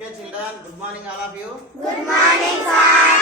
Okay, children. Good morning, all of you. Good morning, sir.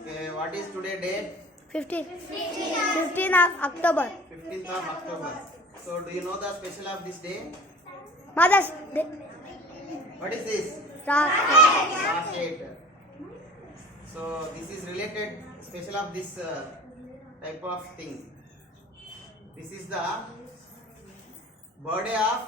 Okay, what is today date? 15th of October. 15th of October. So, do you know the special of this day? Mother's Day. What is this? Rocket. So, this is related special of this type of thing. This is the birthday of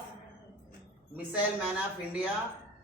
Missile Man of India.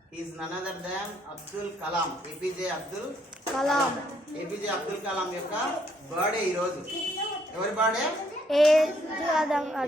He is none other than Abdul Kalam. APJ Abdul Kalam. APJ Abdul Kalam యొక్క birthday ఈ రోజు. ఎవరి birthday?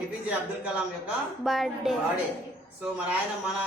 APJ Abdul Kalam యొక్క birthday. So మరి ఆయన మన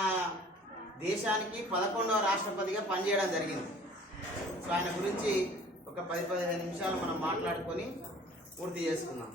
దేశానికి 11వ రాష్ట్రపతిగా పనిచేయడం జరిగింది. సో ఆయన గురించి ఒక 10-15 నిమిషాలు మనం మాట్లాడుకొని పూర్తి చేసుకుందాం.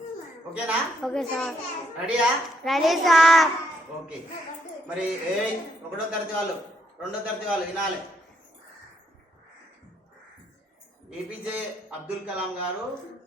ఓకేనా? Okay sir. రెడీయా? Ready sir. ఓకే. మరి ఒకటో తరగతి వాళ్ళు, రెండో తరగతి వాళ్ళు వినాలి. ఏపీజే అబ్దుల్ కలాం గారు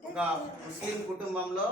ఒక ముస్లిం కుటుంబంలో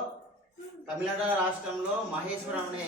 తమిళనాడు రాష్ట్రంలో మహేశ్వరం అనే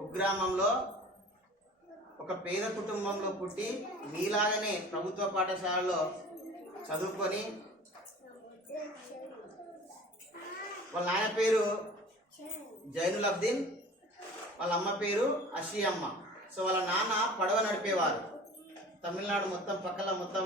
కుగ్రామంలో ఒక పేద కుటుంబంలో పుట్టి మీలాగనే ప్రభుత్వ పాఠశాలలో చదువుకొని వాళ్ళ నాయన పేరు జైనుల్ అబ్దీన్, వాళ్ళ అమ్మ పేరు అషియమ్మ. సో వాళ్ళ నాన్న పడవ నడిపేవారు. తమిళనాడు మొత్తం పక్కల మొత్తం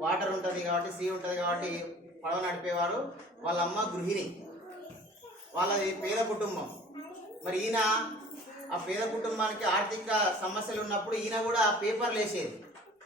వాటర్ ఉంటుంది కాబట్టి, సీ ఉంటుంది కాబట్టి పడవ నడిపేవారు. వాళ్ళ అమ్మ గృహిణి. వాళ్ళది పేద కుటుంబం. మరి ఈయన ఆ పేద కుటుంబానికి ఆర్థిక సమస్యలు ఉన్నప్పుడు ఈయన కూడా పేపర్లు వేసేది.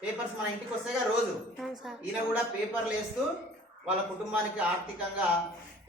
పేపర్స్ మన ఇంటికి వస్తాయిగా రోజు. ఈయన కూడా పేపర్లు వేస్తూ వాళ్ళ కుటుంబానికి ఆర్థికంగా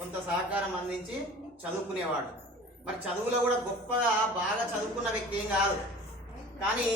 కొంత సహకారం అందించి చదువుకునేవాడు. మరి చదువులో కూడా గొప్పగా బాగా చదువుకున్న వ్యక్తి ఏం కాదు, కానీ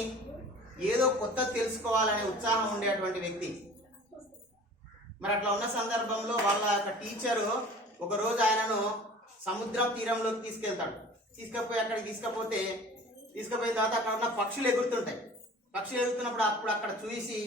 ఏదో కొత్త తెలుసుకోవాలనే ఉత్సాహం ఉండేటువంటి వ్యక్తి. మరి అట్లా ఉన్న సందర్భంలో వాళ్ళ యొక్క టీచరు ఒకరోజు ఆయనను సముద్రం తీరంలోకి తీసుకెళ్తాడు. అక్కడికి తీసుకుపోయిన తర్వాత అక్కడ ఉన్న పక్షులు ఎగురుతుంటాయి. పక్షులు ఎగురుతున్నప్పుడు అక్కడ చూసి,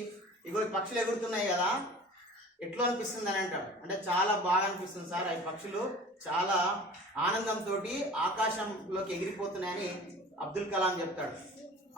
ఇగో పక్షులు ఎగురుతున్నాయి కదా, ఎట్లా అనిపిస్తుంది అని అంటాడు. అంటే చాలా బాగా అనిపిస్తుంది సార్, ఈ పక్షులు చాలా ఆనందంతో ఆకాశంలోకి ఎగిరిపోతున్నాయని అబ్దుల్ కలాం చెప్తాడు.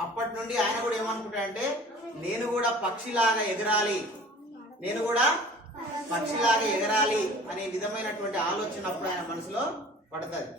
అప్పటి నుండి ఆయన కూడా ఏమనుకుంటాడంటే, నేను కూడా పక్షిలాగా ఎగరాలి అనే విధమైనటువంటి ఆలోచన అప్పుడు ఆయన మనసులో పడుతుంది.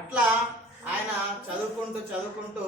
అట్లా ఆయన చదువుకుంటూ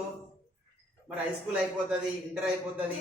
మరి హై స్కూల్ అయిపోతుంది, ఇంటర్ అయిపోతుంది.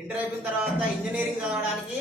ఇంటర్ అయిపోయిన తర్వాత ఇంజనీరింగ్ చదవడానికి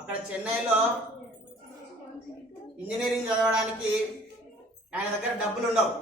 అక్కడ చెన్నైలో ఇంజనీరింగ్ చదవడానికి ఆయన దగ్గర డబ్బులు ఉండవు.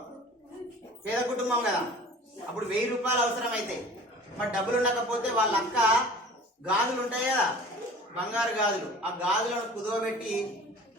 పేద కుటుంబం కదా, అప్పుడు 1000 రూపాయలు అవసరం అయితే. మరి డబ్బులు ఉండకపోతే వాళ్ళ అక్క గాజులు ఉంటాయి కదా, బంగారు గాజులు, ఆ గాజులను కుదవబెట్టి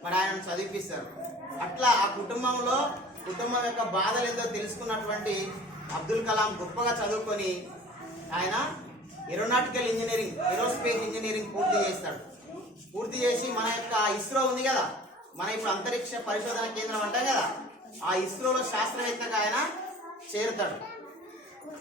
మరి ఆయనను చదివిపిస్తారు. అట్లా ఆ కుటుంబం యొక్క బాధలు ఏందో తెలుసుకున్నటువంటి అబ్దుల్ కలాం గొప్పగా చదువుకొని ఆయన ఏరోనాటికల్ ఇంజనీరింగ్, ఏరోస్పేస్ ఇంజనీరింగ్ పూర్తి చేసి మన యొక్క ఇస్రో ఉంది కదా, మన ఇప్పుడు అంతరిక్ష పరిశోధన కేంద్రం అంటాం కదా, ఆ ఇస్రోలో శాస్త్రవేత్తగా ఆయన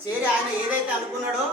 చేరి ఆయన ఏదైతే అనుకున్నాడో,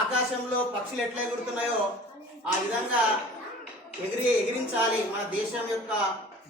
ఆకాశంలో పక్షులు ఎట్లా ఎగురుతున్నాయో ఆ విధంగా ఎగిరించాలి మన దేశం యొక్క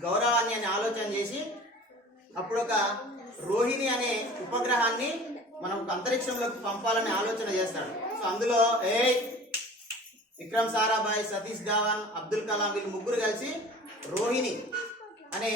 గౌరవాన్ని అని ఆలోచన చేసి అప్పుడు ఒక రోహిణి అనే ఉపగ్రహాన్ని మనం అంతరిక్షంలోకి పంపాలని ఆలోచన చేస్తాడు. సో అందులో విక్రమ్ సారాభాయ్, సతీష్ ధావన్, అబ్దుల్ కలాం వీళ్ళు ముగ్గురు కలిసి రోహిణి అనే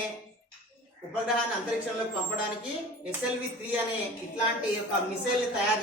ఉపగ్రహాన్ని అంతరిక్షంలోకి పంపడానికి SLV-3 అనే ఇట్లాంటి ఒక మిసైల్ని తయారు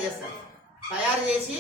చేసి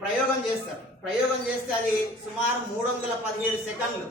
ప్రయోగం చేస్తే అది సుమారు 317 సెకండ్లు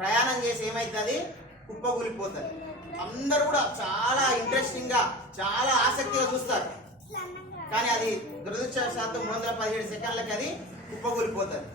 ప్రయాణం చేసి ఏమైతుంది, కుప్పకూలిపోతుంది. అందరూ కూడా చాలా ఇంట్రెస్టింగ్గా, చాలా ఆసక్తిగా చూస్తారు. కానీ అది దురదృష్టవశాత్తు 317 సెకండ్లకి అది కుప్పకూలిపోతుంది.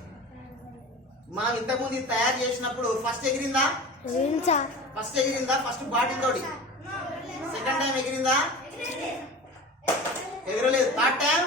మనం ఇంతకుముందు ఇది తయారు చేసినప్పుడు ఫస్ట్ ఎగిరిందా? ఫస్ట్ బాటిల్ తోటి. సెకండ్ టైం ఎగిరిందా? ఎగరలేదు. థర్డ్ టైం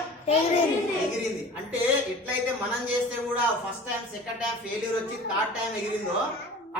ఎగిరింది. అంటే ఎట్లయితే మనం చేస్తే కూడా first time, second time failure వచ్చి థర్డ్ టైం ఎగిరిందో,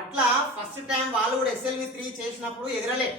అట్లా ఫస్ట్ టైం వాళ్ళు కూడా SLV-3 చేసినప్పుడు ఎగరలే.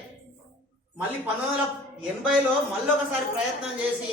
మళ్ళీ 1980లో మళ్ళీ ఒకసారి ప్రయత్నం చేసి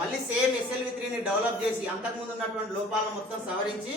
మళ్ళీ సేమ్ SLV-3ని డెవలప్ చేసి అంతకుముందు ఉన్నటువంటి లోపాలను మొత్తం సవరించి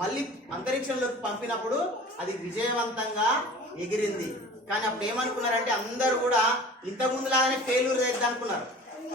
మళ్ళీ అంతరిక్షంలోకి పంపినప్పుడు అది విజయవంతంగా ఎగిరింది. కానీ అప్పుడు ఏమనుకున్నారంటే అందరూ కూడా ఇంతకుముందు లాగానే ఫెయిల్యూర్ అవుతుంది అనుకున్నారు.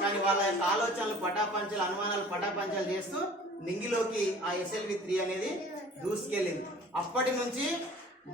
కానీ వాళ్ళ యొక్క ఆలోచనలు పటాపంచలు, అనుమానాలు పటాపంచలు చేస్తూ నింగిలోకి ఆ SLV-3 అనేది దూసుకెళ్ళింది. అప్పటి నుంచి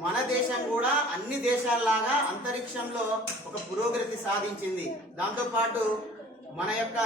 మన దేశం కూడా అన్ని దేశాల్లాగా అంతరిక్షంలో ఒక పురోగతి సాధించింది. దాంతోపాటు మన యొక్క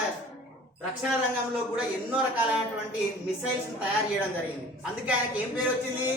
రక్షణ రంగంలో కూడా ఎన్నో రకాలైనటువంటి మిసైల్స్ తయారు చేయడం జరిగింది. అందుకే ఆయనకి ఏం పేరు వచ్చింది?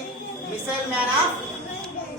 మిసైల్ మ్యాన్ ఆఫ్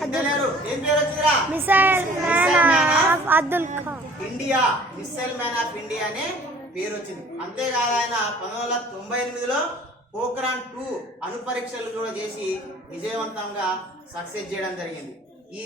ఏం పేరు వచ్చిందిరా? Missile man of Abdul India. Missile man of India అనే పేరు వచ్చింది. అంతేకాదు ఆయన 1998లో పోఖ్రాన్ 2 అణు పరీక్షలు కూడా చేసి విజయవంతంగా సక్సెస్ చేయడం జరిగింది. ఈ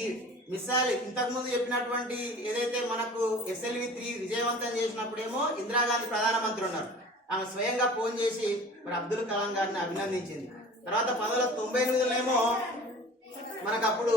మిసైల్ ఇంతకుముందు చెప్పినటువంటి ఏదైతే మనకు SLV-3 విజయవంతం చేసినప్పుడేమో ఇందిరాగాంధీ ప్రధానమంత్రి ఉన్నారు. ఆమె స్వయంగా ఫోన్ చేసి మరి అబ్దుల్ కలాం గారిని అభినందించింది. తర్వాత 1998లో మనకు అప్పుడు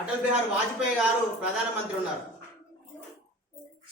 అటల్ బిహారీ వాజ్పేయి గారు ప్రధానమంత్రి ఉన్నారు.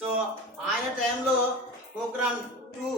సో ఆయన టైంలో పోఖ్రాన్ 2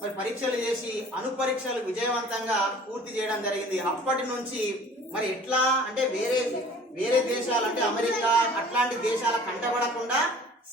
మరి పరీక్షలు చేసి అణు పరీక్షలు విజయవంతంగా పూర్తి చేయడం జరిగింది. అప్పటి నుంచి మరి ఎట్లా అంటే వేరే దేశాలు అంటే అమెరికా అట్లాంటి దేశాల కంటపడకుండా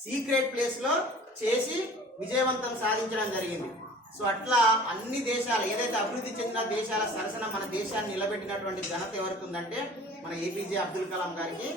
సీక్రెట్ ప్లేస్ లో చేసి విజయవంతం సాధించడం జరిగింది. సో అట్లా అన్ని దేశాలు ఏదైతే అభివృద్ధి చెందిన దేశాల సరసన మన దేశాన్ని నిలబెట్టినటువంటి ఘనత ఎవరికి ఉందంటే మన APJ అబ్దుల్ కలాం గారికి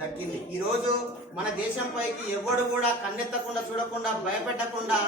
దక్కింది. ఈ రోజు మన దేశం పైకి ఎవడు కూడా కన్నెత్తకుండా చూడకుండా భయపెట్టకుండా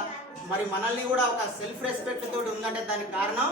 మరి మనల్ని కూడా ఒక సెల్ఫ్ రెస్పెక్ట్ తోటి ఉందంటే దానికి కారణం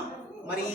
మరి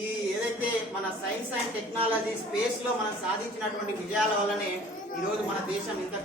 ఈ ఏదైతే మన సైన్స్ అండ్ టెక్నాలజీ స్పేస్ లో మనం సాధించినటువంటి విజయాల వల్లనే ఈ రోజు మన దేశం ఇంత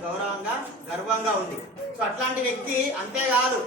గర్వంగా ఉంది. సో అట్లాంటి వ్యక్తి అంతేకాదు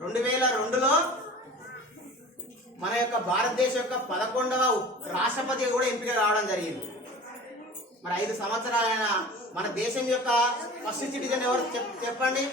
2002లో మన యొక్క భారతదేశం యొక్క 11వ రాష్ట్రపతి కూడా ఎంపిక కావడం జరిగింది. మరి 5 సంవత్సరాలైన మన దేశం యొక్క ఫస్ట్ సిటిజన్ ఎవరు చెప్పండి?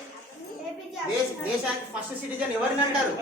దేశానికి ఫస్ట్ సిటిజన్ ఎవరిని అంటారు?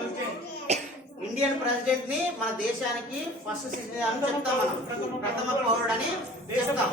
ఇండియన్ ప్రెసిడెంట్ ని మన దేశానికి ఫస్ట్ సిటిజన్ అని చెప్తాం, మనం ప్రథమ పౌరుడు అని చెప్తాం.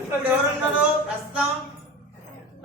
ఇప్పుడు ఎవరున్నారు ప్రస్తుతం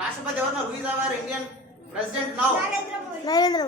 రాష్ట్రపతి? ఎవరున్నారు? Who is our Indian president now?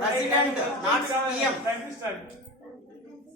President not PM.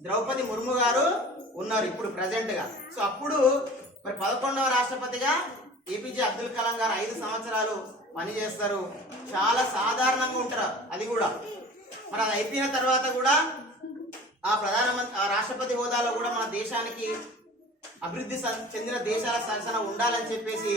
Droupadi Murmu గారు ఉన్నారు ఇప్పుడు ప్రెసిడెంట్ గా. సో అప్పుడు మరి 11వ రాష్ట్రపతిగా APJ అబ్దుల్ కలాం గారు 5 సంవత్సరాలు పనిచేస్తారు. చాలా సాధారణంగా ఉంటారు. అది కూడా మరి అది అయిపోయిన తర్వాత కూడా ఆ రాష్ట్రపతి హోదాలో కూడా మన దేశానికి అభివృద్ధి చెందిన దేశాల సరసన ఉండాలని చెప్పేసి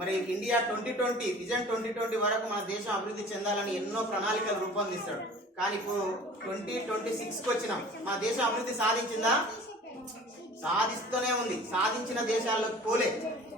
మరి ఇండియా 2020 విజన్ 2020 వరకు మన దేశం అభివృద్ధి చెందాలని ఎన్నో ప్రణాళికలు రూపొందిస్తాడు. కానీ ఇప్పుడు 2026కి వచ్చినాం. మన దేశం అభివృద్ధి సాధించిందా? సాధిస్తూనే ఉంది. సాధించిన దేశాల్లోకి పోలే.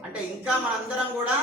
అంటే ఇంకా మనందరం కూడా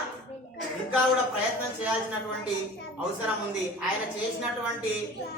ప్రయత్నం చేయాల్సినటువంటి అవసరం ఉంది. ఆయన చేసినటువంటి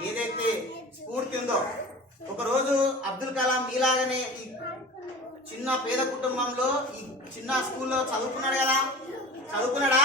ఏదైతే స్ఫూర్తి ఉందో, ఒకరోజు అబ్దుల్ కలాం మీలాగానే ఈ చిన్న పేద కుటుంబంలో ఈ చిన్న స్కూల్లో చదువుకున్నాడు కదా. చదువుకున్నాడు.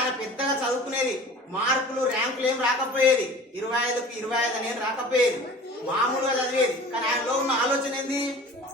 ఆయన పెద్దగా చదువుకునేది. మార్కులు ర్యాంకులు ఏం రాకపోయేది. 25కి 25 అనేది రాకపోయేది. మామూలుగా చదివేది. కానీ ఆయనలో ఉన్న ఆలోచన ఏంది?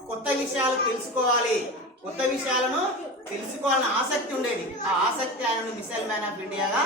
కొత్త విషయాలు తెలుసుకోవాలి, కొత్త విషయాలను తెలుసుకోవాలని ఆసక్తి ఉండేది. ఆ ఆసక్తి ఆయనను మిసైల్ మ్యాన్ ఆఫ్ ఇండియాగా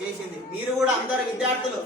చేసింది. మీరు కూడా అందరు విద్యార్థులు,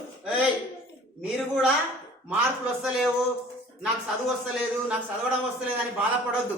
మీరు కూడా మార్కులు వస్తలేవు, నాకు చదువు వస్తలేదు, నాకు చదవడం వస్తలేదు అని బాధపడొద్దు.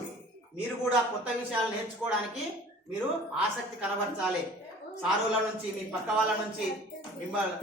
మీరు కూడా కొత్త విషయాలు నేర్చుకోవడానికి మీరు ఆసక్తి కనబరచాలి. సారుల నుంచి, మీ పక్క వాళ్ళ నుంచి మిమ్మల్ని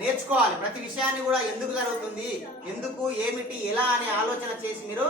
నేర్చుకోవాలి. ప్రతి విషయాన్ని కూడా ఎందుకు జరుగుతుంది, ఎందుకు, ఏమిటి, ఎలా అనే ఆలోచన చేసి మీరు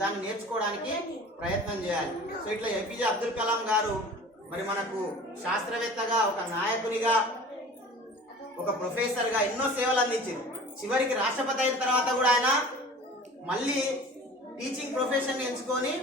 దాన్ని నేర్చుకోవడానికి ప్రయత్నం చేయాలి. సో ఇట్లా APJ అబ్దుల్ కలాం గారు మరి మనకు శాస్త్రవేత్తగా, ఒక నాయకునిగా, ఒక ప్రొఫెసర్గా ఎన్నో సేవలు అందించారు. చివరికి రాష్ట్రపతి అయిన తర్వాత కూడా ఆయన మళ్ళీ టీచింగ్ ప్రొఫెషన్ ఎంచుకొని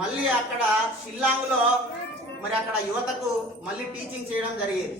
మళ్ళీ అక్కడ షిల్లాంగ్లో మరి అక్కడ యువతకు మళ్ళీ టీచింగ్ చేయడం జరిగేది.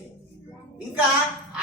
ఇంకా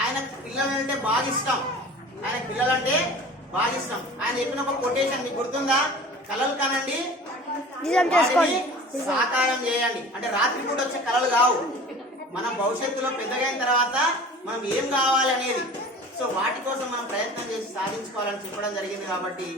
ఆయన పిల్లలంటే బాగా ఇష్టం. ఆయన చెప్పిన ఒక కొటేషన్ మీకు గుర్తుందా? కలలు కనండి, సాకారం చేయండి. అంటే రాత్రిపూట వచ్చే కలలు కావు, మన భవిష్యత్తులో పెద్దగైన తర్వాత మనం ఏం కావాలి అనేది. సో వాటి కోసం మనం ప్రయత్నం చేసి సాధించుకోవాలని చెప్పడం జరిగింది. కాబట్టి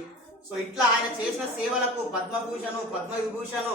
సో ఇట్లా ఆయన చేసిన సేవలకు పద్మభూషణు, పద్మవిభూషణు,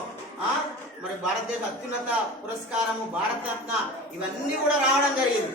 మరి భారతదేశ అత్యున్నత పురస్కారము, భారతరత్న, ఇవన్నీ కూడా రావడం జరిగింది.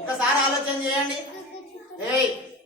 ఒకసారి ఆలోచన చేయండి.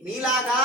మీలాగా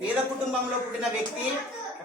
పేద కుటుంబంలో పుట్టిన వ్యక్తి,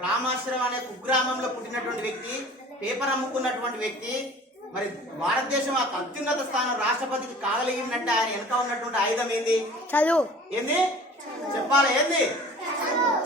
రామాశ్రమం అనే కుగ్రామంలో పుట్టినటువంటి వ్యక్తి, పేపర్ అమ్ముకున్నటువంటి వ్యక్తి, మరి భారతదేశం ఆ అత్యున్నత స్థానం రాష్ట్రపతికి కాగలిగినట్టే ఆయన వెనక ఉన్నటువంటి ఆయుధం ఏంది? చదువు. ఏంది చెప్పాలి? ఏంది?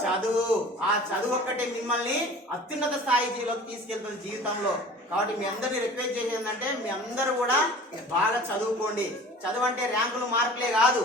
చదువు. ఆ చదువు ఒక్కటే మిమ్మల్ని అత్యున్నత స్థాయిలోకి తీసుకెళ్తుంది జీవితంలో. కాబట్టి మీ అందరినీ రిక్వెస్ట్ చేసేది ఏంటంటే మీ అందరూ కూడా బాగా చదువుకోండి. చదువు అంటే ర్యాంకులు మార్కులే కాదు,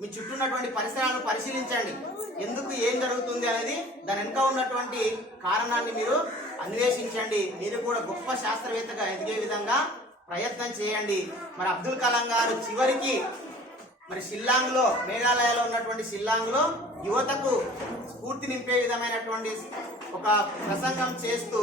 మీ చుట్టూ ఉన్నటువంటి పరిసరాలను పరిశీలించండి. ఎందుకు ఏం జరుగుతుంది అనేది దాని వెనుక ఉన్నటువంటి కారణాన్ని మీరు అన్వేషించండి. మీరు కూడా గొప్ప శాస్త్రవేత్తగా ఎదిగే విధంగా ప్రయత్నం చేయండి. మరి అబ్దుల్ కలాం గారు చివరికి మరి షిల్లాంగ్ లో, మేఘాలయలో ఉన్నటువంటి షిల్లాంగ్ లో యువతకు స్ఫూర్తి నింపే విధమైనటువంటి ఒక ప్రసంగం చేస్తూ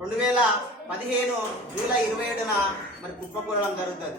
2015 జూలై 27న మరి కుప్పకూలడం జరుగుతుంది.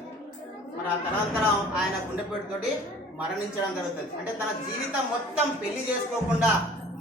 మరి ఆ తరంతరం ఆయన గుండెపోటుతోటి మరణించడం జరుగుతుంది. అంటే తన జీవితం మొత్తం పెళ్లి చేసుకోకుండా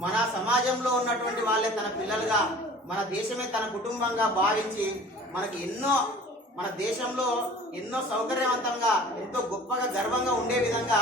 మన సమాజంలో ఉన్నటువంటి వాళ్ళే తన పిల్లలుగా, మన దేశమే తన కుటుంబంగా భావించి మనకి మన దేశంలో ఎన్నో సౌకర్యవంతంగా ఎంతో గొప్పగా గర్వంగా ఉండే విధంగా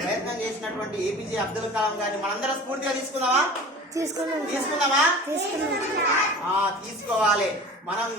ప్రయత్నం చేసినటువంటి ఏపీజే అబ్దుల్ కలాం గారిని మనందరం స్ఫూర్తిగా తీసుకుందామా? తీసుకోవాలి.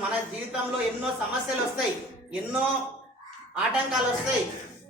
మన జీవితంలో ఎన్నో సమస్యలు వస్తాయి, ఎన్నో ఆటంకాలు వస్తాయి,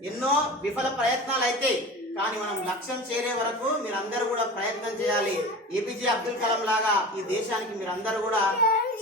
ఎన్నో విఫల ప్రయత్నాలు అవుతాయి. కానీ మనం లక్ష్యం చేరే వరకు మీరందరూ కూడా ప్రయత్నం చేయాలి. ఏపీజే అబ్దుల్ కలాం లాగా ఈ దేశానికి మీరందరూ కూడా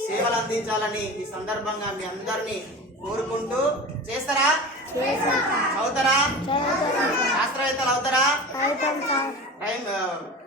సేవలు అందించాలని ఈ సందర్భంగా మీ అందరినీ కోరుకుంటూ, చేస్తారా? అవుతారా? శాస్త్రవేత్తలు అవుతారా?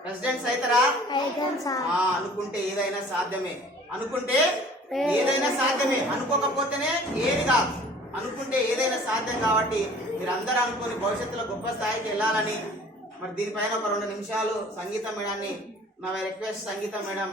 ప్రెసిడెంట్స్ అవుతారా? అనుకుంటే ఏదైనా సాధ్యమే. అనుకోకపోతేనే ఏది కాదు. అనుకుంటే ఏదైనా సాధ్యం. కాబట్టి మీరందరూ అనుకుని భవిష్యత్తులో గొప్ప స్థాయికి వెళ్ళాలని మరి దీనిపైన ఒక 2 నిమిషాలు సంగీత మేడాన్ని నా request, Sangeeta madam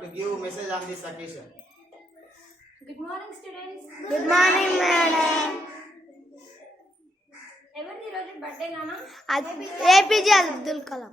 to give message on this occasion. Good morning, students. Good morning madam. ఎవరిది ఈరోజు బర్త్డే నానా? ఏపీజే అబ్దుల్ కలాం.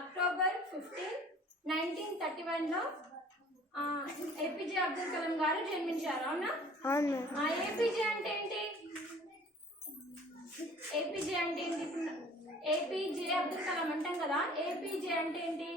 అక్టోబర్ 15, 1931లో ఏపీజే అబ్దుల్ కలాం గారు జన్మించారు. అవునా? అవును. ఏపీజే అంటే ఏంటి? ఏపీజే అంటే ఏంటి? ఏపీజే అబ్దుల్ కలాం అంటాం కదా. ఏపీజే అంటే ఏంటి?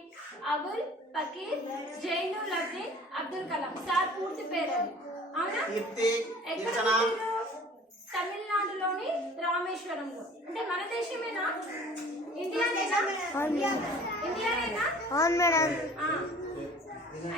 అబుల్ పకీర్ జైనులబ్దీన్ అబ్దుల్ కలాం. సార్ పూర్తి పేరు అది. అవునా? ఎక్కడ? తమిళనాడులోని రామేశ్వరంలో. అంటే మన దేశమేనా? ఇండియానేనా? ఇండియానేనా? అవును మేడం.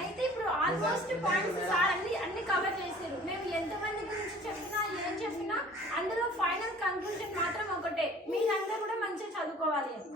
అయితే ఇప్పుడు ఆల్మోస్ట్ పాయింట్స్ సార్ అన్ని కవర్ చేశారు. మేము ఎంతమంది గురించి చెప్పినా ఏం చెప్పినా అందులో ఫైనల్ కంక్లూజన్ మాత్రం ఒకటే, మీరందరూ కూడా మంచిగా చదువుకోవాలి అని.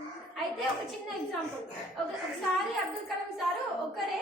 అయితే ఒక చిన్న ఎగ్జాంపుల్. ఒకసారి అబ్దుల్ కలాం సారు ఒకరే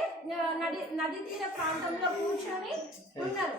నది తీర ప్రాంతంలో కూర్చొని ఉన్నారు.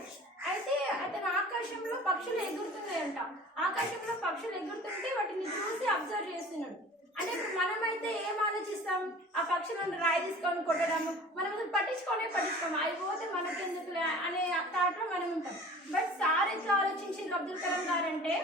అయితే అతను ఆకాశంలో పక్షులు ఎగురుతున్నాయంట. ఆకాశంలో పక్షులు ఎగురుతుంటే వాటిని చూసి అబ్జర్వ్ చేస్తున్నాడు. అంటే ఇప్పుడు మనమైతే ఏం ఆలోచిస్తాం? ఆ పక్షులను రాయి తీసుకొని కొట్టడము, మనం పట్టించుకోము. అవి పోతే మనకెందుకులే అనే థాట్లో మనం ఉంటాం. బట్ సార్ ఎట్లా ఆలోచించింది అబ్దుల్ కలాం గారు అంటే,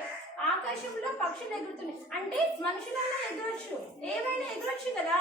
ఆకాశంలో పక్షులు ఎగురుతున్నాయి అంటే మనుషులైనా ఎగరొచ్చు, ఏమైనా ఎగరొచ్చు కదా,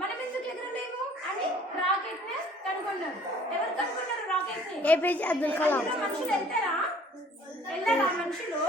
మనం ఎందుకు ఎగరలేము అని రాకెట్ ని కనుగొన్నారు. ఎవరు కనుగొన్నారు రాకెట్ ని? ఏపీజే అబ్దుల్ కలాం. మనుషులు వెళ్ళారా మనుషులు?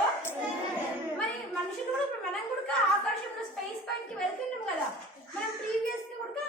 మరి మనుషులు కూడా ఇప్పుడు మనం కూడా ఆకాశంలో స్పేస్ పైకి వెళ్తున్నాం కదా. మనం ప్రీవియస్ ని కూడా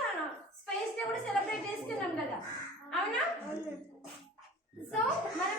స్పేస్ ని కూడా సెలబ్రేట్ చేస్తున్నాం కదా. అవునా? సో మనం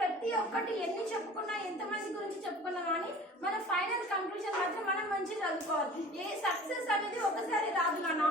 ప్రతి ఒక్కటి ఎన్ని చెప్పుకున్నా, ఎంతమంది గురించి చెప్పుకున్నా కానీ మన ఫైనల్ కంక్లూజన్ మాత్రం మనం మంచిగా చదువుకోవాలి. ఏ సక్సెస్ అనేది ఒకసారి రాదు నాన్న.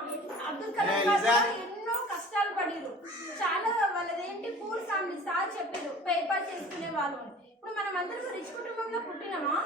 అబ్దుల్ కలాం గారు ఎన్నో కష్టాలు పడిరు. చాలా వాళ్ళదేంటి పూర్ ఫ్యామిలీ. సార్ చెప్పారు పేపర్ చేసుకునే వాళ్ళు. ఇప్పుడు మనం అందరం రిచ్ కుటుంబంలో పుట్టినామా?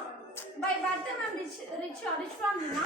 బై బర్త్ మనం రిచ్ ఫ్యామిలీనా?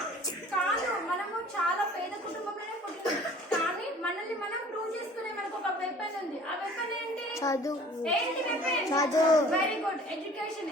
కాదు, మనము చాలా పేద కుటుంబంలోనే పుట్టినాం. కానీ మనల్ని మనం ప్రూవ్ చేసుకునే మనకు ఒక వెపన్ ఉంది. ఆ వెపన్ ఏంటి? చదువు. ఏంటి వెపన్? చదువు. Very good. Education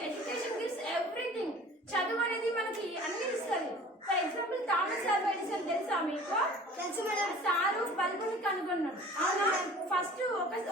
gives everything. చదువు అనేది మనకి అన్ని ఇస్తుంది. For example Thomas Alva Edison తెలుసా మీకు? తెలుసు మేడం. సారు బల్బుని కనుగొన్నాడు. అవునా? ఫస్ట్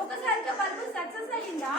ఒకసారిగా బల్బు సక్సెస్ అయ్యిందా?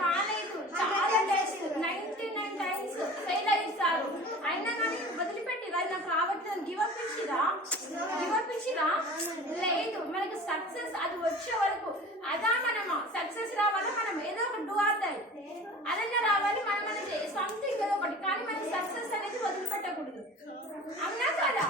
కాలేదు. చాలా టైమ్స్ 99 టైమ్స్ ఫెయిల్ అయ్యారు. అయినా కానీ వదిలిపెట్టిరా, నాకు రావట్లేదు గివ్ అప్ ఇచ్చిరా? లేదు. మనకు సక్సెస్ అది వచ్చే వరకు మనము సక్సెస్ రావాలి. మనం ఏదో ఒక డూ ఆర్ డై అదన్నా రావాలి. మనం సంథింగ్ ఏదో ఒకటి. కానీ మనకి సక్సెస్ అనేది వదిలిపెట్టకూడదు. అవునా కాదా?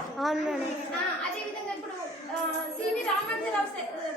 అదే విధంగా ఇప్పుడు సివి రామాంజరావు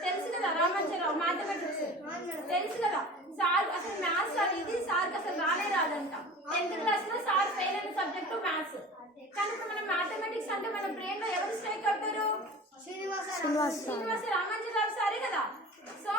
తెలుసు కదా. రామాంజరావు మ్యాథమెటిక్స్ తెలుసు కదా. సార్ అసలు మ్యాథ్స్ అనేది సార్ అసలు రాదంట. 10th క్లాస్ లో సార్ ఫెయిల్ అయిన సబ్జెక్టు మ్యాథ్స్. కనుక మన మ్యాథమెటిక్స్ అంటే మన బ్రెయిన్ లో ఎవరు స్ట్రైక్ అవుతారు? శ్రీనివాస రామాంజరావు సారే కదా. సో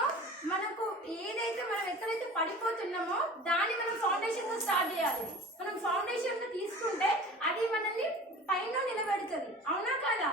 మనకు ఏదైతే మనం ఎక్కడైతే పడిపోతున్నామో దాన్ని మనం ఫౌండేషన్ గా స్టార్ట్ చేయాలి. మనం ఫౌండేషన్ గా తీసుకుంటే అది మనల్ని పైన నిలబెడుతుంది. అవునా కదా?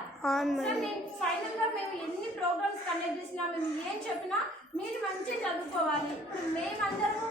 ఫైనల్ గా మేము ఎన్ని ప్రోగ్రామ్స్ కండక్ట్ చేసినా, మేము ఏం చెప్పినా మీరు మంచిగా చదువుకోవాలి. ఇప్పుడు మేమందరము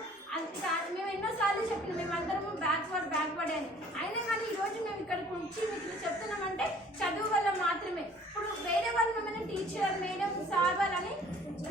మేము ఎన్నోసార్లు చెప్పిన మేమందరము బ్యాక్వర్డ్ అని. అయినా కానీ ఈ రోజు మేము ఇక్కడికి వచ్చి మీకు చెప్తున్నామంటే చదువు వల్ల మాత్రమే. ఇప్పుడు వేరే వాళ్ళు మమ్మల్ని టీచర్, మేడం, సార్ వాళ్ళని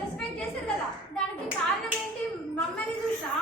రెస్పెక్ట్ చేశారు కదా, దానికి కారణం ఏంటి? మమ్మల్ని చూసా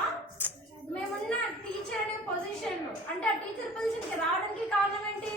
మేమున్న టీచర్ అనే పొజిషన్ లో, అంటే ఆ టీచర్ పొజిషన్ కి రావడానికి కారణం ఏంటి?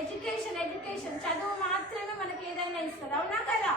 ఎడ్యుకేషన్ చదువు మాత్రమే మనకి ఏదైనా ఇస్తుంది. అవునా కదా?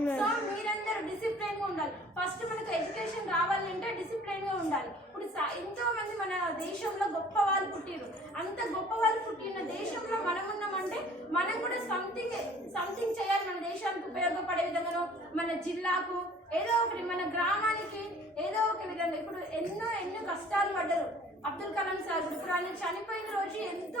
సో మీరందరూ డిసిప్లైన్ గా ఉండాలి. ఫస్ట్ మనకు ఎడ్యుకేషన్ రావాలంటే డిసిప్లైన్ గా ఉండాలి. ఇప్పుడు ఎంతో మంది మన దేశంలో గొప్ప వాళ్ళు పుట్టిరు. అంత గొప్ప వాళ్ళు పుట్టిన దేశంలో మనం ఉన్నామంటే మనం కూడా సంథింగ్ చేయాలి. మన దేశానికి ఉపయోగపడే విధంగానో, మన జిల్లాకు ఏదో ఒకటి, మన గ్రామానికి ఏదో ఒక విధంగా. ఇప్పుడు ఎన్నో కష్టాలు పడ్డారు అబ్దుల్ కలాం సార్. ఇప్పుడు ఆయన చనిపోయిన రోజు ఎంతో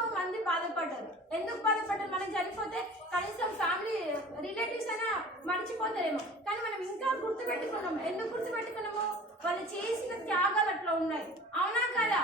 మంది బాధపడ్డారు. ఎందుకు బాధపడ్డారు? మనం చనిపోతే కనీసం ఫ్యామిలీ రిలేటివ్స్ అయినా మర్చిపోతారేమో, కానీ మనం ఇంకా గుర్తుపెట్టుకున్నాము. ఎందుకు గుర్తుపెట్టుకున్నాము? వాళ్ళు చేసిన త్యాగాలు అట్లా ఉన్నాయి. అవునా కదా?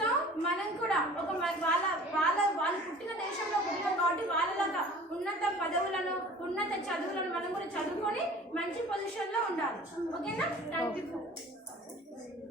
సో మనం కూడా ఒక వాళ్ళు పుట్టిన దేశంలో పుట్టినాం కాబట్టి వాళ్ళలాగా ఉన్నత పదవులను, ఉన్నత చదువులను మనం కూడా చదువుకొని మంచి పొజిషన్ లో ఉండాలి. ఓకేనా? Thank you.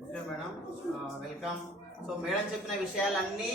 Okay madam, welcome. So madam చెప్పిన విషయాలన్నీ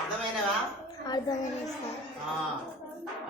అర్థమైనవా?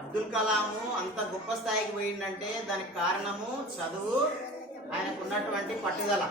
అబ్దుల్ కలాము అంత గొప్ప స్థాయికి పోయిందంటే దానికి కారణము చదువు, ఆయనకు ఉన్నటువంటి పట్టుదల.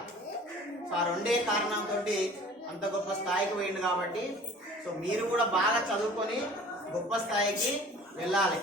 సో ఆ రెండే కారణంతో అంత గొప్ప స్థాయికి పోయింది. కాబట్టి సో మీరు కూడా బాగా చదువుకొని గొప్ప స్థాయికి వెళ్ళాలి.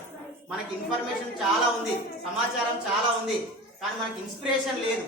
మనకి ఇన్ఫర్మేషన్ చాలా ఉంది, సమాచారం చాలా ఉంది, కానీ మనకి ఇన్స్పిరేషన్ లేదు.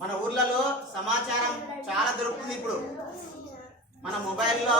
మన ఊర్లలో సమాచారం చాలా దొరుకుతుంది. ఇప్పుడు మన మొబైల్లో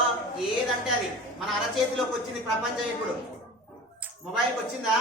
ఏదంటే అది మన అరచేతిలోకి వచ్చింది ప్రపంచం. ఇప్పుడు మొబైల్కి వచ్చిందా?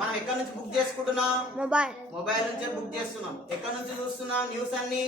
మనం ఎక్కడి నుంచి బుక్ చేసుకుంటున్నాం? మొబైల్ నుంచే బుక్ చేస్తున్నాం. ఎక్కడి నుంచి చూస్తున్నాం? న్యూస్ అన్ని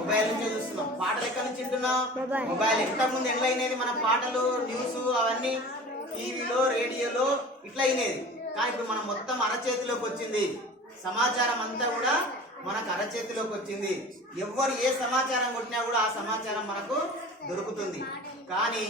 మొబైల్ నుంచే చూస్తున్నాం. పాటలు ఎక్కడి నుంచి వింటున్నాం? మొబైల్. ఇంతకుముందు ఎట్లా అయినది మన పాటలు, న్యూస్ అవన్నీ టీవీలో, రేడియోలో ఇట్లా అయినది. కానీ ఇప్పుడు మనం మొత్తం అరచేతిలోకి వచ్చింది. సమాచారం అంతా కూడా మనకు అరచేతిలోకి వచ్చింది. ఎవరు ఏ సమాచారం కొట్టినా కూడా ఆ సమాచారం మనకు దొరుకుతుంది. కానీ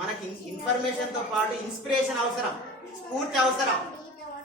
మనకి ఇన్ఫర్మేషన్ తో పాటు ఇన్స్పిరేషన్ అవసరం, స్ఫూర్తి అవసరం.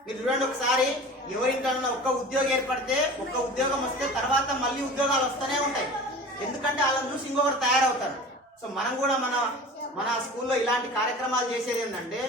మీరు చూడండి, ఒకసారి ఎవరింటన్నా ఒక్క ఉద్యోగం ఏర్పడితే, ఒక్క ఉద్యోగం వస్తే తర్వాత మళ్ళీ ఉద్యోగాలు వస్తూనే ఉంటాయి. ఎందుకంటే వాళ్ళని చూసి ఇంకొకరు తయారవుతారు. సో మనం కూడా మన స్కూల్లో ఇలాంటి కార్యక్రమాలు చేసేది ఏంటంటే,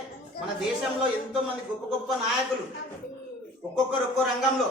మన దేశంలో ఎంతో మంది గొప్ప గొప్ప నాయకులు ఒక్కొక్కరు ఒక్కో రంగంలో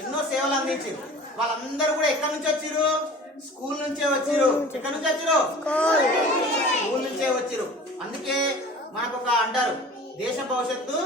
ఎన్నో సేవలు అందించారు. వాళ్ళందరూ కూడా ఎక్కడి నుంచి వచ్చిరు? స్కూల్ నుంచే వచ్చిరు. ఎక్కడి నుంచి వచ్చిరు? స్కూల్ నుంచే వచ్చిరు. అందుకే మనకు ఒక అంటారు, దేశ భవిష్యత్తు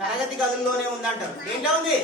తరగతి గదుల్లోనే ఉందంటారు. ఏంటో ఉంది?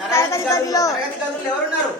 తరగతి గదుల్లో ఎవరున్నారు?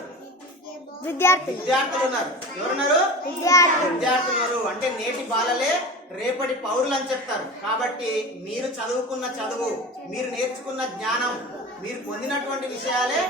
విద్యార్థులు ఉన్నారు. ఎవరున్నారు? విద్యార్థులు ఉన్నారు. అంటే నేటి బాలలే రేపటి పౌరులు అని చెప్తారు. కాబట్టి మీరు చదువుకున్న చదువు, మీరు నేర్చుకున్న జ్ఞానం, మీరు పొందినటువంటి విషయాలే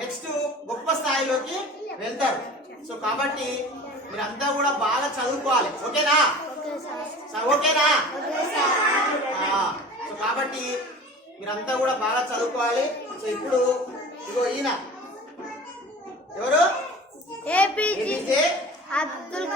నెక్స్ట్ గొప్ప స్థాయిలోకి వెళ్తారు. సో కాబట్టి మీరంతా కూడా బాగా చదువుకోవాలి. ఓకేనా? ఓకేనా? సో కాబట్టి మీరంతా కూడా బాగా చదువుకోవాలి. సో ఇప్పుడు ఇగో ఈయన ఎవరు? ఏపీజే అబ్దుల్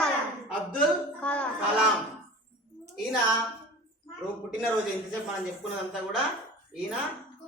కలాం. ఈయన పుట్టినరోజు. ఇంతసేపు మనం చెప్పుకున్నదంతా కూడా ఈయన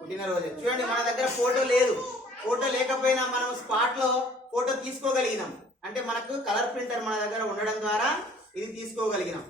పుట్టినరోజు. చూడండి, మన దగ్గర ఫోటో లేదు. ఫోటో లేకపోయినా మనం స్పాట్ లో ఫోటో తీసుకోగలిగినాం. అంటే మనకు కలర్ ప్రింటర్ మన దగ్గర ఉండడం ద్వారా ఇది తీసుకోగలిగినాం.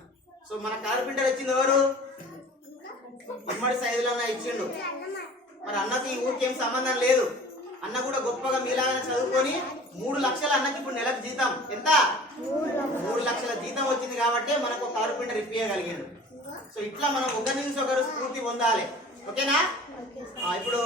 సో మన కలర్ ప్రింటర్ ఇచ్చింది ఎవరు? ఉమ్మడి సైజులో ఇచ్చిండు. మరి అన్నకి ఈ ఊరికి ఏం సంబంధం లేదు. అన్న కూడా గొప్పగా మీలాగానే చదువుకొని 3 లక్షల అన్నకి ఇప్పుడు నెలకు జీతం ఎంత? 3 లక్షల జీతం వచ్చింది కాబట్టి మనకు కలర్ ప్రింటర్ ఇప్పించగలిగాడు. సో ఇట్లా మనం ఒకరి నుంచి ఒకరు స్ఫూర్తి పొందాలి. ఓకేనా? ఇప్పుడు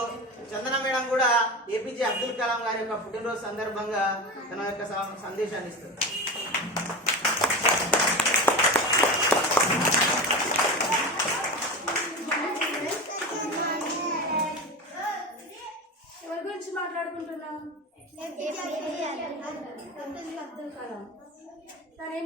చందన మేడం కూడా ఏపీజే అబ్దుల్ కలాం గారి యొక్క పుట్టినరోజు సందర్భంగా తన యొక్క సందేశాన్ని ఇస్తుంది.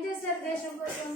చేశారు దేశం కోసం?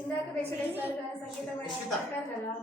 ఇందాక వెంకటేశ్వర గారు సంగీతం చెప్పారు కదా.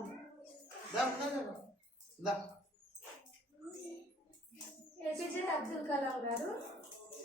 ఏపీజే అబ్దుల్ కలాం గారు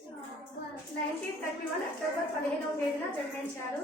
1931 అక్టోబర్ 15వ తేదీన జన్మించారు.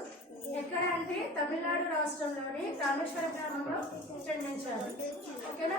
ఎక్కడ అంటే తమిళనాడు రాష్ట్రంలోని రామేశ్వర గ్రామంలో జన్మించారు. ఓకేనా?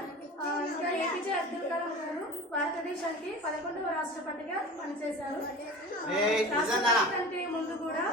ఇంకా ఏపీజే అబ్దుల్ కలాం గారు భారతదేశానికి 11వ రాష్ట్రపతిగా పనిచేశారు. రాష్ట్రపతి కంటే ముందు కూడా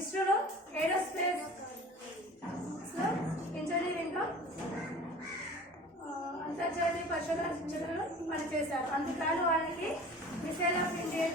ఇస్రోలో ఏరోస్పేస్ ఇంజనీరింగ్ లో అంతర్జాతీయ పరిశోధనలో పనిచేశారు. అందుకని వారికి మిసైల్ ఆఫ్ ఇండియా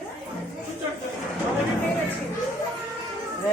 పేరు వచ్చింది.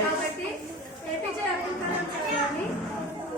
కాబట్టి ఏపీజే అబ్దుల్ కలాం గారిని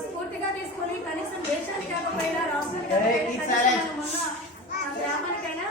స్ఫూర్తిగా తీసుకుని కనీసం దేశానికి కాకపోయినా రాష్ట్రానికి మొన్న గ్రామానికైనా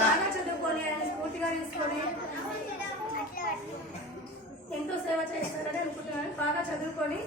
బాగా చదువుకొని ఆయన స్ఫూర్తిగా తీసుకొని ఎంతో సేవ చేస్తారని అనుకుంటున్నాను. బాగా చదువుకొని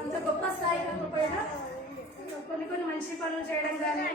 అంత గొప్ప స్థాయి కాకపోయినా కొన్ని మంచి పనులు చేయడం కానీ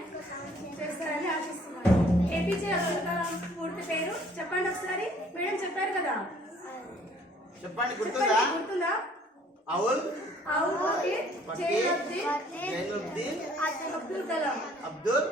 చేస్తారని ఆశిస్తున్నాను. ఏపీజే అబ్దుల్ కలాం పూర్తి పేరు చెప్పండి ఒకసారి. మేడం చెప్పారు కదా, చెప్పండి. గుర్తుందా? అవుల్ జైనుద్దీన్ అబ్దుల్ కలాం. అబ్దుల్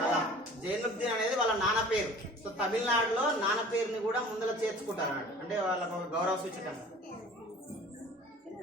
కలాం. జైనుద్దీన్ అనేది వాళ్ళ నాన్న పేరు. సో తమిళనాడులో నాన్న పేరుని కూడా ముందర చేర్చుకుంటారు అన్నట్టు, అంటే వాళ్ళకు గౌరవ సూచకంగా.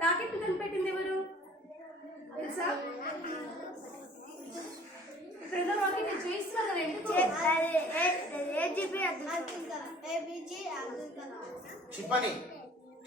రాకెట్ కనిపెట్టింది ఎవరు తెలుసా? ఇక్కడ రాకెట్ చేయిస్తున్నారు కదా, ఎందుకు?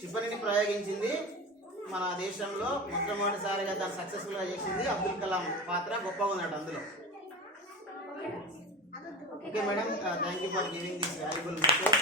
క్షిపణిని ప్రయోగించింది మన దేశంలో మొట్టమొదటిసారిగా దాన్ని సక్సెస్ఫుల్ గా చేసింది అబ్దుల్ కలాం. పాత్ర గొప్పగా ఉన్నట్టు అందులో. Okay madam, thank you for giving this valuable message.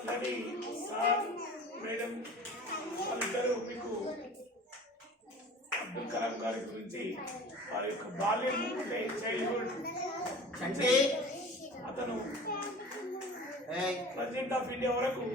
Already sir madam వాళ్ళిద్దరూ మీకు అబ్దుల్ కలాం గారి గురించి వారి యొక్క బాల్యం అంటే చైల్డ్హుడ్ అంటే అతను ప్రెసిడెంట్ ఆఫ్ ఇండియా వరకు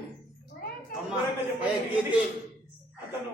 అతను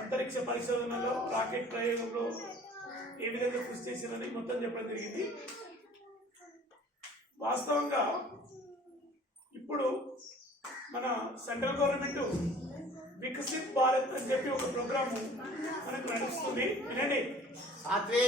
అంతరిక్ష పరిశోధనలో రాకెట్ ప్రయోగంలో ఏ విధంగా కృషి చేశారని మొత్తం చెప్పడం జరిగింది. వాస్తవంగా ఇప్పుడు మన సెంట్రల్ గవర్నమెంట్ వికసిత్ భారత్ అని చెప్పి ఒక ప్రోగ్రామ్ మనకు నడుస్తుంది. వినండి,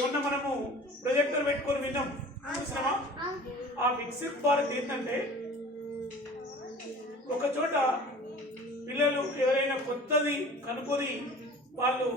మొన్న మనము ప్రొజెక్టర్ పెట్టుకొని విన్నాం, చూసినామా? ఆ వికసిత్ భారత్ ఏంటంటే ఒక చోట పిల్లలు ఎవరైనా కొత్తది కనుక్కొని వాళ్ళు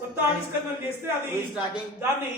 కొత్త ఆవిష్కరణలు చేస్తే అది దాన్ని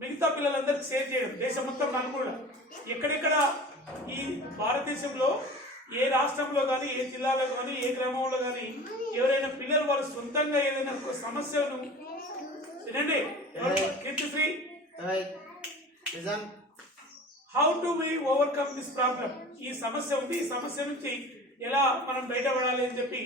మిగతా పిల్లలందరికీ షేర్ చేయడం, దేశం మొత్తం నలుగురు. ఎక్కడెక్కడ ఈ భారతదేశంలో ఏ రాష్ట్రంలో కానీ, ఏ జిల్లాలో కానీ, ఏ గ్రామంలో కానీ ఎవరైనా పిల్లలు వాళ్ళు సొంతంగా ఏదైనా ఒక సమస్యను వినండి, Keerthisri, how to we overcome this problem, ఈ సమస్య ఉంది, ఈ సమస్య నుంచి ఎలా మనం బయటపడాలి అని చెప్పి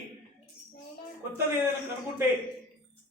కొత్తది ఏదైనా కనుక్కుంటే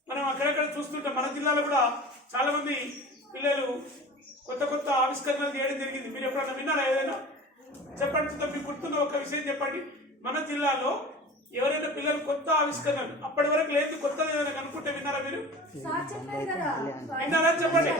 మనం అక్కడక్కడ చూస్తుంటాం. మన జిల్లాలో కూడా చాలా మంది పిల్లలు కొత్త కొత్త ఆవిష్కరణలు చేయడం జరిగింది. మీరు ఎప్పుడన్నా విన్నారా? ఏదైనా చెప్పండి, మీకు గుర్తున్న ఒక విషయం చెప్పండి. మన జిల్లాలో ఎవరైనా పిల్లలు కొత్త ఆవిష్కరణలు అప్పటి వరకు లేదు కొత్తది ఏదైనా కనుక్కుంటే విన్నారా? మీరు విన్నారా? చెప్పండి.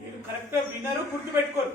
మీరు కరెక్ట్గా విన్నారు, గుర్తు పెట్టుకోరు.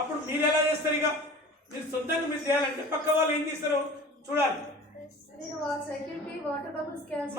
అప్పుడు మీరు ఎలా చేస్తారు? ఇక మీరు సొంతంగా మీరు చేయాలంటే పక్క వాళ్ళు ఏం చేస్తారో చూడాలి.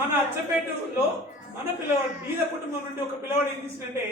మన అచ్చపేటలో మన పిల్లవాడు బీద కుటుంబం నుండి ఒక పిల్లవాడు ఏం చేసిందంటే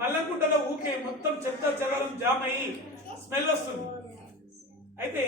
మల్లకుంటలో ఊకే మొత్తం చెత్త చెదరం జామ్ అయ్యి స్మెల్ వస్తుంది. అయితే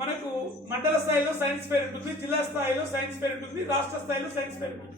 మనకు మండల స్థాయిలో సైన్స్ ఫేర్ ఉంటుంది, జిల్లా స్థాయిలో సైన్స్ ఫేర్ ఉంటుంది, రాష్ట్ర స్థాయిలో సైన్స్ ఫేర్ ఉంటుంది.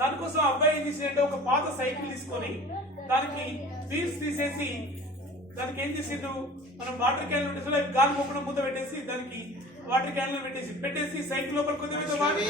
దానికోసం అబ్బాయి ఏం చేసిందంటే ఒక పాత సైకిల్ తీసుకొని దానికి వీల్స్ తీసేసి దానికి ఏం చేసిండు, మనం వాటర్ క్యాన్ పెట్టేసి గాలి మొక్కడం ముద్ద పెట్టేసి దానికి వాటర్ క్యాన్ పెట్టేసి సైకిల్ లోపల కొద్దిగా వాటర్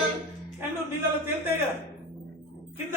క్యాన్ నీళ్ళలో తేలుతాయి కదా, కింద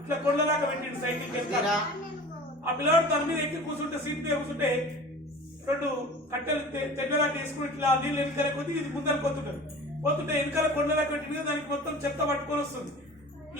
ఇట్లా కొండలాగా పెట్టిండు సైకిల్ కింద. ఆ పిల్లవాడు దాని మీద ఎక్కి కూర్చుంటే, సీట్ మీద కూర్చుంటే రెండు కట్టెలు తెగ్గలాగా వేసుకుని ఇట్లా నీళ్ళు వెనకాల కొద్ది ఇది ముందర పోతుంటే వెనకాల కొండలాగా పెట్టింది, దానికి మొత్తం చెత్త పట్టుకొని వస్తుంది.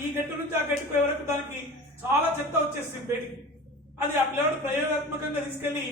ఈ గట్టు నుంచి ఆ గట్టిపోయే వరకు దానికి చాలా చెత్త వచ్చేస్తుంది బయటికి. అది ఆ పిల్లవాడు ప్రయోగాత్మకంగా తీసుకెళ్లి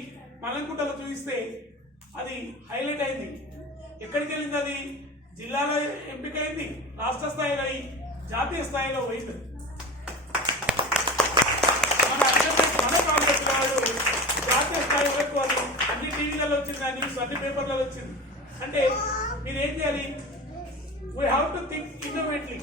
మల్లంకుంటలో చూపిస్తే అది హైలైట్ అయింది. ఎక్కడికి వెళ్ళింది అది? జిల్లాలో ఎంపికైంది, రాష్ట్ర స్థాయిలో అయి జాతీయ స్థాయిలో పోయింది. మన కాంగ్రెస్ వాడు జాతీయ స్థాయి వరకు వాళ్ళు అన్ని టీవీలలో వచ్చింది, ఆ న్యూస్ అన్ని పేపర్లలో వచ్చింది. అంటే మీరు ఏం చేయాలి? We have to think innovatively.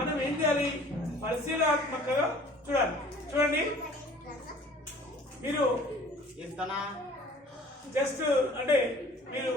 మనం ఏం చేయాలి? పరిశీలనాత్మకంగా చూడాలి. చూడండి, మీరు ఇంతనా జస్ట్ అంటే మీరు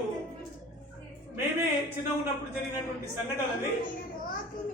మేమే చిన్న ఉన్నప్పుడు జరిగినటువంటి సంఘటన అది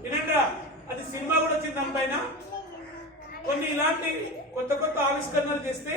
వినండిరా. అది సినిమా కూడా వచ్చింది దానిపైన. కొన్ని ఇలాంటి కొత్త కొత్త ఆవిష్కరణలు చేస్తే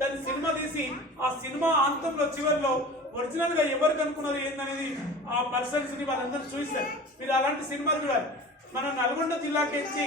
దాన్ని సినిమా తీసి ఆ సినిమా అంతంలో చివరిలో ఒరిజినల్ గా ఎవరు కనుక్కున్నారు ఏందనేది ఆ పర్సన్స్ ని వాళ్ళందరూ చూపిస్తారు. మీరు అలాంటి సినిమాలు చూడాలి. మన నల్గొండ జిల్లాకి వచ్చి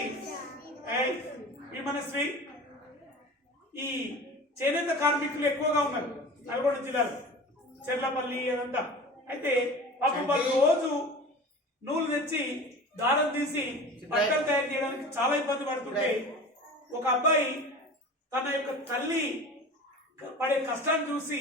విమనశ్రీ ఈ చేనేత కార్మికులు ఎక్కువగా ఉన్నారు నల్గొండ జిల్లాలో, చెర్లపల్లి అదంతా. అయితే పాపం వాళ్ళు రోజు నూలు తెచ్చి దారం తీసి బట్టలు తయారు చేయడానికి చాలా ఇబ్బంది పడుతుంటే ఒక అబ్బాయి తన యొక్క తల్లి పడే కష్టాన్ని చూసి,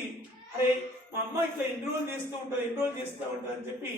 అరే మా అమ్మ ఇట్లా ఎన్ని రోజులు చేస్తూ ఉంటుంది అని చెప్పి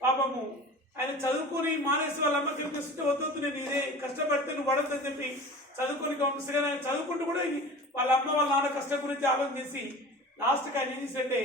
పాపము ఆయన చదువుకుని మానేసి వాళ్ళ అమ్మకి చూపిస్తుంటే వద్దు నేను ఇదే కష్టపడితే నువ్వు పడద్దని చెప్పి చదువుకొని పంపిస్తే ఆయన చదువుకుంటూ కూడా వాళ్ళ అమ్మ వాళ్ళ నాన్న కష్టం గురించి ఆలోచన చేసి లాస్ట్కి ఆయన ఏం చేసిందంటే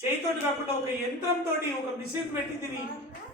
చేయితోటి కాకుండా ఒక యంత్రంతో ఒక మిషన్ పెట్టి తిని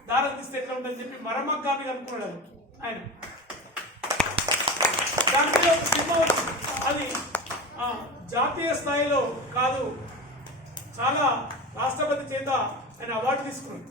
దారం తీస్తే ఎట్లా ఉందని చెప్పి మరమగ్గాన్ని కనుక్కున్నాడు ఆయన. దాని మీద ఒక సినిమా వచ్చింది. అది జాతీయ స్థాయిలో కాదు, చాలా రాష్ట్రపతి చేత ఆయన అవార్డు తీసుకున్నాడు.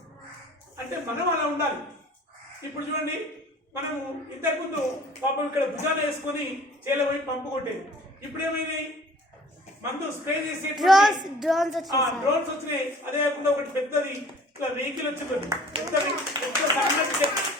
అంటే మనం అలా ఉండాలి. ఇప్పుడు చూడండి, మనము ఇంతకుముందు పాపం ఇక్కడ భుజాన వేసుకొని చేలో పోయి పంపు కొట్టేది. ఇప్పుడు ఏమైంది? మందు స్ప్రే చేసే డ్రోన్స్ వచ్చినాయి. అదే కాకుండా ఒకటి పెద్దది ఇట్లా వెహికల్ వచ్చింది, పెద్దది